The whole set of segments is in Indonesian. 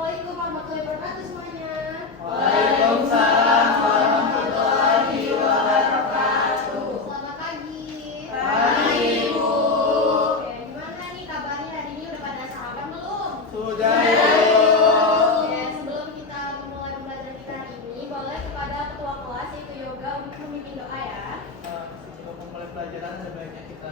Assalamualaikum warahmatullahi wabarakatuh semuanya. Waalaikumsalam warahmatullahi wabarakatuh. Selamat pagi. Pagi, Ibu. Oke, gimana nih kabarnya hari ini, udah pada sarapan belum? Sudah, Oke, Ibu. sebelum kita memulai pembelajaran kita hari ini, boleh kepada ketua kelas yaitu Yoga untuk memimpin doa ya. Sebelum memulai pelajaran, sebaiknya kita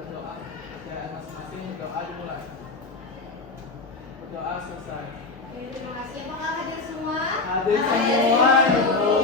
berdoa. Pelajaran masing-masing doa dimulai. Berdoa selesai. Oke, terima kasih. Apakah hadir semua? Hadir semua, Ibu.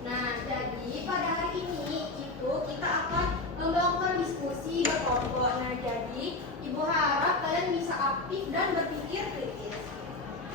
Nah, jadi pada hari ini itu kita akan melakukan diskusi berkelompok. Nah, jadi Ibu harap kalian bisa aktif dan berpikir kritis.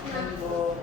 Nah, Ibu.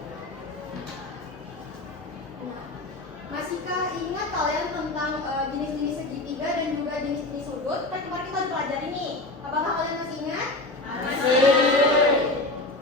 masihkah ingat kalian tentang jenis-jenis segitiga dan juga jenis-jenis sudut? Kan kemarin kita udah pelajari nih. Apakah kalian masih ingat? Masih.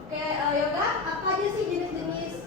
Oke, Yoga, apa aja sih jenis-jenis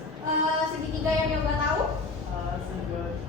segitiga yang Yoga tahu? Sudut.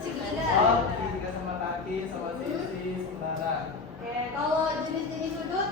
Segitiga. Oh, segitiga sama kaki, sama sisi, sembarang. Oke, kalau jenis-jenis sudut,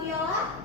Viola?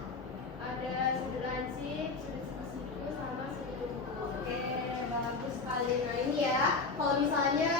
Ada sudut lancip, sudut siku, sama sudut tubuh. Oke, bagus sekali. Nah ini ya, kalau misalnya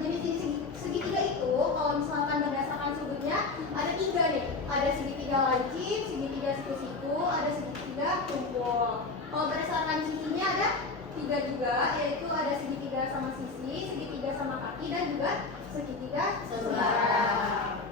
jenis-jenis segitiga itu, kalau misalkan berdasarkan sudutnya ada 3 nih. Ada segitiga lancip, segitiga siku-siku, ada segitiga kumpul. Kalau berdasarkan sisinya ada 3 juga, yaitu ada segitiga sama sisi, segitiga sama kaki, dan juga segitiga sembarang.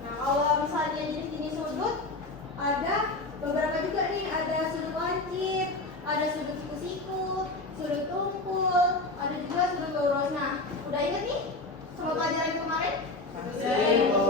Nah kalau misalnya jenis-jenis sudut, ada beberapa juga nih, ada sudut lancip, ada sudut siku-siku, sudut tumpul, ada juga sudut lurus. Nah, udah inget nih sama pelajaran kemarin? Masih, Ibu.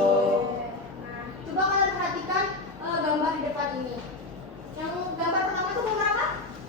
Nah, coba kalian perhatikan gambar di depan ini. Yang gambar pertama itu gambar apa?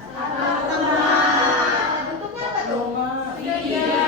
Nah, bentuknya apa tuh? Rumah. Segitiga.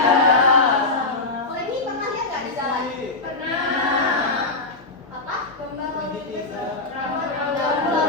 Sama. Kalau ini pernah lihat nggak di jalan? Pernah. Apa? Gambar Segitiga. Gambar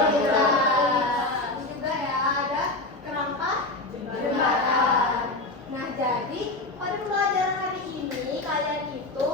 ini juga ya, ada kerangka jembatan. Nah, jadi pada pembelajaran hari ini kalian itu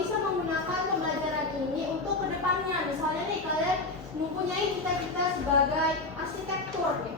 bisa menggunakan pembelajaran ini untuk kedepannya. Misalnya nih kalian mempunyai cita-cita sebagai arsitektur nih.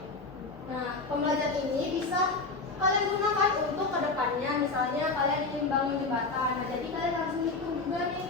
Nah, pembelajaran ini bisa kalian gunakan untuk kedepannya. Misalnya kalian ingin bangun jembatan. Nah, jadi kalian harus menghitung juga nih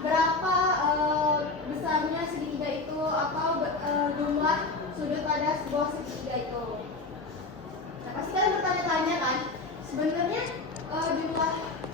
berapa besarnya segitiga itu atau jumlah sudut pada sebuah segitiga itu. Nah, pasti kalian bertanya-tanya kan, sebenarnya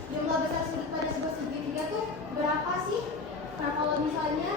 jumlah besar sudut pada sebuah segitiga itu berapa sih? Nah, kalau misalnya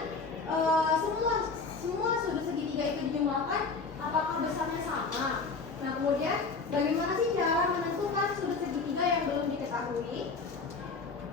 semua sudut segitiga itu dijumlahkan, apakah besarnya sama? Nah, kemudian bagaimana sih cara menentukan sudut segitiga yang belum diketahui?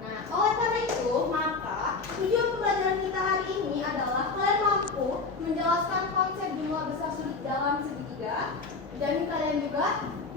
Nah, oleh karena itu, maka tujuan pembelajaran kita hari ini adalah kalian mampu menjelaskan konsep jumlah besar sudut dalam segitiga, dan kalian juga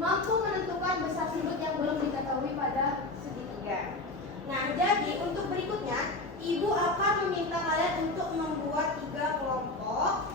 mampu menentukan besar sudut yang belum diketahui pada segitiga. Nah, jadi untuk berikutnya, Ibu akan meminta kalian untuk membuat 3 kelompok.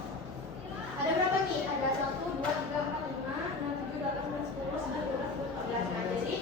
Ada berapa nih? Ada 1, 2, 3, 4, 5, 6, 7, 8, 9, 10, 11, 12, 13, 14. Nah, jadi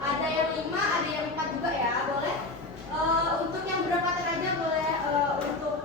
ada yang 5, ada yang 4 juga ya, boleh. Untuk yang berdekatan aja boleh untuk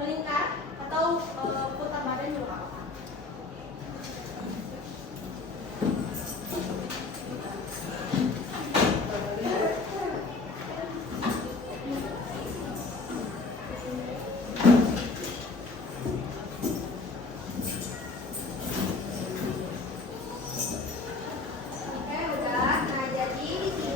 melingkar atau putar badan juga apa.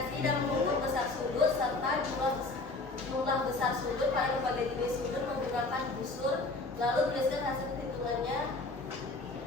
kombinasi dan mengukur besar sudut serta jumlah besar sudut pada berbagai jenis sudut menggunakan busur, lalu tuliskan hasil perhitungannya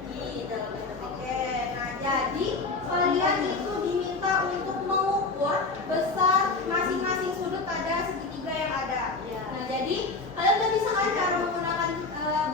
di dalam metode. Oke, nah jadi kalian itu diminta untuk mengukur besar masing-masing sudut pada segitiga yang ada. Ya. Nah jadi kalian udah bisa kan cara menggunakan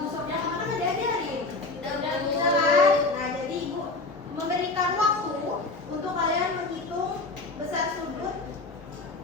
busurnya, karena kan ada ajarin. Udah bisa kan? Nah jadi ibu memberikan waktu untuk kalian menghitung besar sudut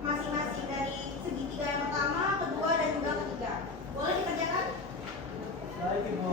masing-masing dari segitiga yang pertama, kedua, dan juga ketiga. Boleh dikerjakan? Baik, Ibu.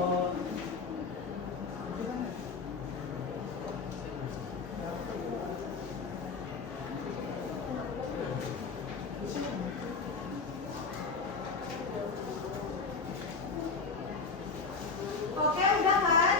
Oke, udah kan?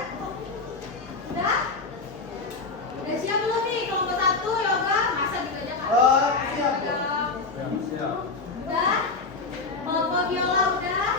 Udah? Udah siap belum nih? Kelompok 1 yoga, masa dikerjakan? Oh, siap, Bu. Siap. Udah? Kelompok biola udah?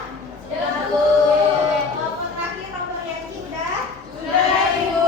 Sudah, Oke. Bu. Kelompok terakhir kelompok Yanti udah? Sudah, Ibu.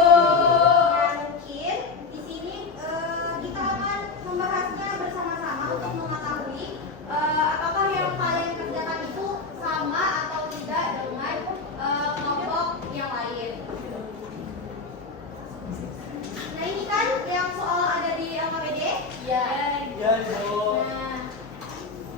Ya, mungkin di sini kita akan membahasnya bersama-sama untuk mengetahui apakah yang kalian kerjakan itu sama atau tidak dengan kelompok yang lain. Nah ini kan yang soal ada di LKPD. Ya. Ya, Ibu. Nah,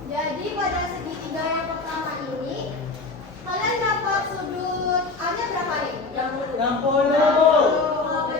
jadi pada segitiga yang pertama ini kalian dapat sudut A-nya berapa nih? Yang dulu. 60. Kalau B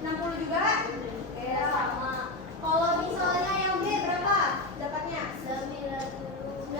60 juga? Oke, Ya, sama. Kalau misalnya yang B berapa dapatnya? 90.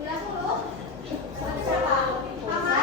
90? Berarti berapa? Sama?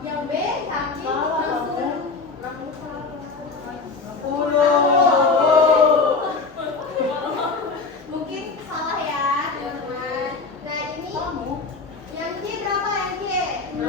Yang B kaki 60. Mungkin salah ya, teman-teman. Nah, ini yang C berapa yang C? 60.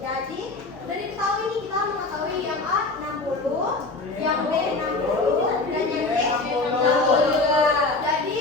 Jadi, dari diketahui nih kita mengetahui yang A 60, yang B 60, dan yang C 60. Jadi,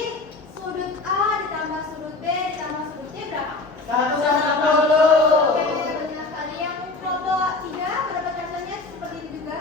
sudut A ditambah sudut B ditambah sudut C berapa? 180. Oke, benar sekali. Yang kelompok 3 mendapat hasilnya seperti itu juga.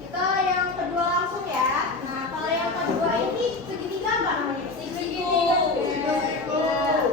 Kita yang kedua langsung ya. Nah, kalau yang kedua ini segitiga apa namanya? Siku-siku. Siku-siku.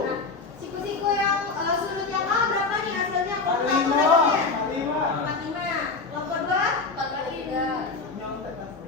Nah, siku-siku yang sudut yang A berapa nih hasilnya? Kelompok 1 45. dapatnya? 45. 45. Kelompok 2? 43. Nyontek aku.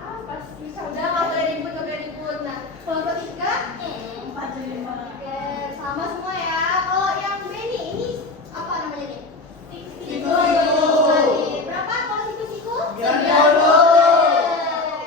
Apa sih? Udah nggak boleh ribut, nggak boleh ribut. Nah, kelompok 3? 45. Oke, sama semua ya. Kalau yang B nih, ini apa namanya nih? Siku-siku. Sekali. Berapa kalau siku-siku? 90.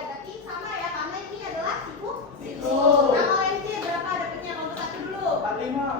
Berarti sama ya, karena ini adalah siku. Siku. Nah, kalau yang C berapa dapetnya? Kelompok 1 dulu. 45.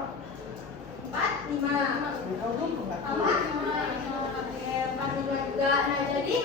45. Sama? Oke, 45 juga. Nah, jadi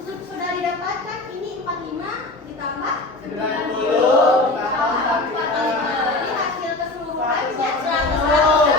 sudah didapatkan ini 45 ditambah 90. ditambah 45. Jadi hasil keseluruhannya 180.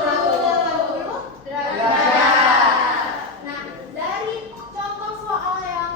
180 derajat. Nah, dari contoh soal yang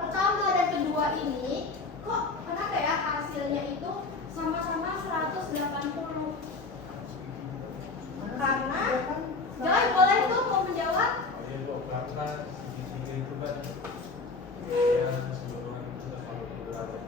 pertama dan kedua ini, kok kenapa ya hasilnya itu sama-sama 180? Karena Joy boleh tuh mau menjawab? Karena segitiga itu kan ya keseluruhan itu selalu berada.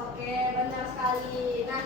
Oke, benar sekali. Nah,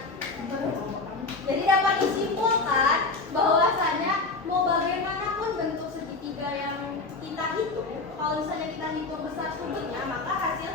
jadi dapat disimpulkan bahwasanya mau bagaimanapun bentuk segitiga yang kita hitung, kalau misalnya kita hitung besar sudutnya, maka hasil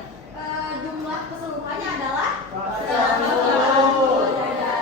jumlah keseluruhannya adalah 180 derajat.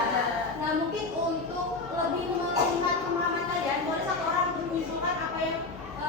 Nah, mungkin untuk lebih melihat pemahaman kalian, boleh satu orang untuk menyimpulkan apa yang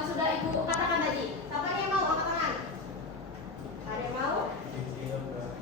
sudah ibu katakan tadi. Siapa yang mau angkat tangan? Ada yang mau? Segitiga berada.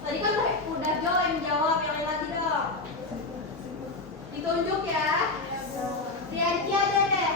Tadi kan udah Jo yang jawab, yang lain lagi dong. Ditunjuk ya. Rianti ada deh.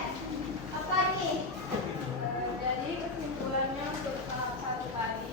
Apa nih? Jadi kesimpulannya untuk tahap 1 tadi,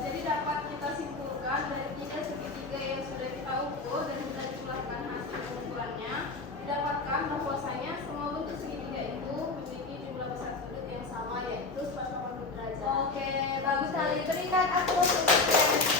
jadi dapat kita simpulkan dari 3 segitiga yang sudah kita ukur dan sudah dikeluarkan hasil pengukurannya, didapatkan bahwasanya semua bentuk segitiga itu memiliki jumlah besar sudut yang sama, yaitu 180 derajat. Oke, bagus sekali. Berikan aplaus untuk Rianti.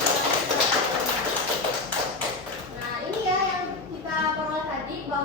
Nah, ini ya yang kita peroleh tadi bahwa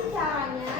sih caranya?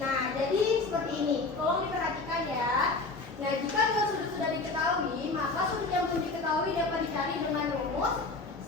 Nah, jadi seperti ini. Tolong diperhatikan ya. Nah, jika dua sudut sudah diketahui, maka sudut yang belum diketahui dapat dicari dengan rumus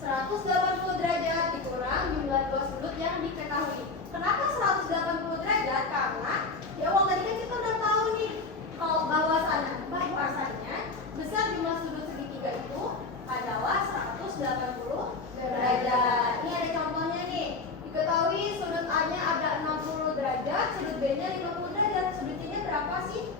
180 derajat dikurang jumlah dua sudut yang diketahui. Kenapa 180 derajat? Karena di awal tadi kan kita udah tahu nih kalau bahwasannya besar jumlah sudut segitiga itu adalah 180 derajat. Ini ada contohnya nih. Diketahui sudut A-nya ada 60 derajat, sudut B-nya 50 derajat. Sudut C-nya berapa sih?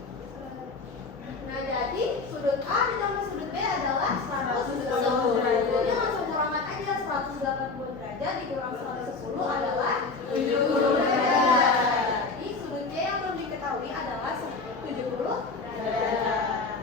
Nah, jadi sudut A ditambah sudut B adalah 180 derajat. Jadi langsung kurangkan aja 180 derajat dikurang 110 adalah 70 derajat. Jadi sudut C yang belum diketahui adalah 70 derajat.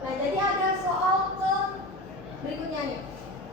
Nah, jadi ada soal ke berikutnya nih.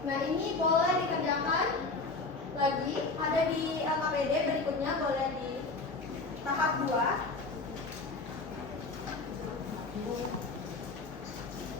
Nah, ini boleh dikerjakan lagi, ada di LKPD berikutnya, boleh di tahap 2.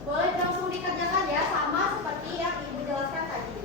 Boleh langsung dikerjakan ya, sama seperti yang Ibu jelaskan tadi.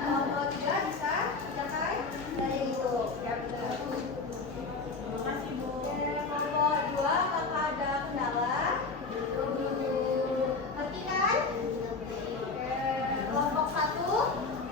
Kalau tidak bisa dikerjakan dari Ibu. Ya, benar. Terima kasih, Bu. Kelompok 2 apakah ada kendala? Ngerti kan? Kelompok 1.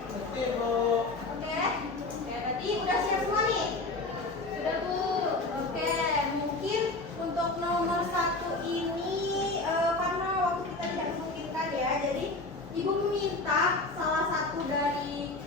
Ngerti, Bu. Oke, berarti udah siap semua nih? Sudah, Bu. Oke, mungkin untuk nomor 1 ini karena waktu kita tidak memungkinkan ya, jadi Ibu meminta salah satu dari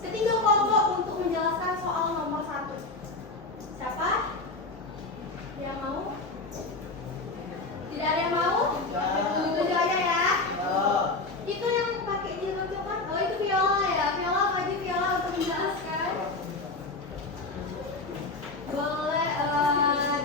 ketiga kelompok untuk menjelaskan soal nomor 1. Siapa? Yang mau? Tidak ada yang mau? Itu aja ya. Itu yang pakai jilbab kan? Oh, itu Viola ya. Viola, maju Viola untuk menjelaskan. Boleh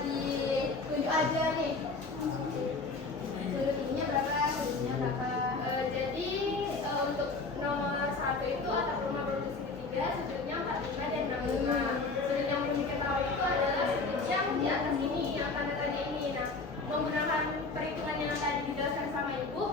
ditunjuk aja nih. Sudut ininya berapa? Sudutnya berapa? Jadi untuk nomor 1 itu atap rumah produksi ketiga sudutnya 45 dan 65. Sudut yang belum diketahui itu adalah sudut yang di atas ini, yang tanda tanda ini. Nah, menggunakan perhitungan yang tadi dijelaskan sama Ibu,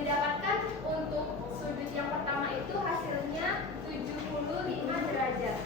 didapatkan untuk sudut yang pertama itu hasilnya 75 derajat.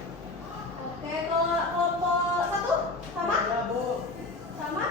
Oke, kalau kelompok 1 sama? Ya, Bu. Sama?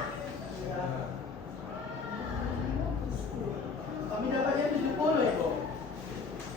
Ya. Kami dapatnya 70 ya, Bu.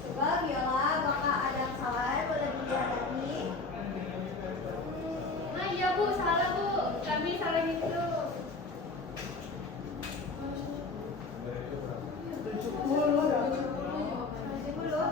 Coba Viola, apakah ada yang salah? Boleh dilihat lagi. Nah iya Bu, salah Bu, kami salah gitu. Dari itu berapa? 70 ya. 70.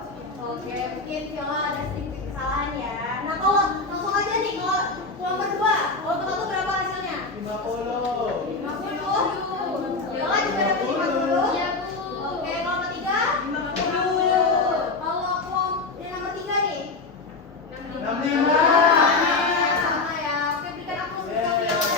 Oke, mungkin Viola ada sedikit kesalahan ya. Nah, kalau langsung aja nih, kalau kelompok 2, kelompok 1 berapa hasilnya? 50. 50. Viola juga dapat 50. Iya Bu. Oke, kelompok 3? 50. Kalau kelompok yang nomor 3 nih? 65. Sama ya. Oke, berikan aplaus untuk Viola.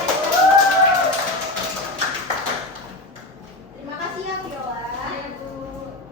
Terima kasih ya Viola. Iya Bu.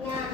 Nah,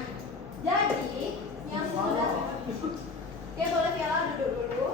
jadi yang sudah. Oke, boleh Viola duduk dulu.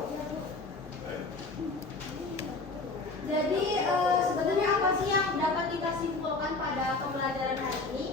Jadi sebenarnya apa sih yang dapat kita simpulkan pada pembelajaran hari ini?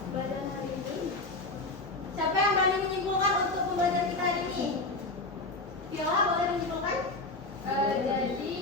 Pembelajaran hari ini. Siapa yang berani menyimpulkan untuk pembelajaran kita hari ini? Viola boleh menyimpulkan? Jadi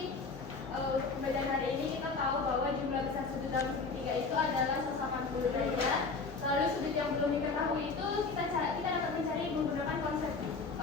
untuk pembelajaran hari ini kita tahu bahwa jumlah besar sudut dalam segitiga itu adalah 180 derajat. Lalu sudut yang belum diketahui itu kita dapat mencari menggunakan konsep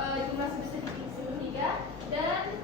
jumlah sudut segitiga dan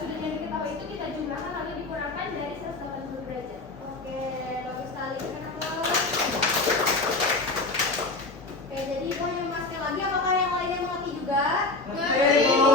sudut yang diketahui itu kita jumlahkan lalu dikurangkan dari 180 derajat. Oke, bagus sekali. Kenapa? Oke, jadi Ibu hanya memastikan lagi apakah yang lainnya mengerti juga? Ngerti, Bu.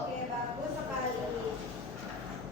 Oke, bagus sekali.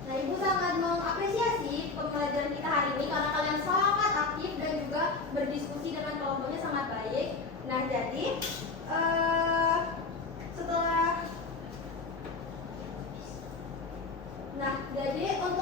Nah, Ibu sangat mengapresiasi pembelajaran kita hari ini karena kalian sangat aktif dan juga berdiskusi dengan kelompoknya sangat baik. Nah, jadi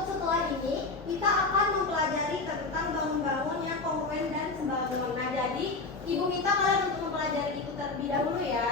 setelah ini kita akan mempelajari tentang bangun-bangun yang kongruen dan sembangbangun. Nah, jadi Ibu minta kalian untuk mempelajari itu terlebih dahulu ya.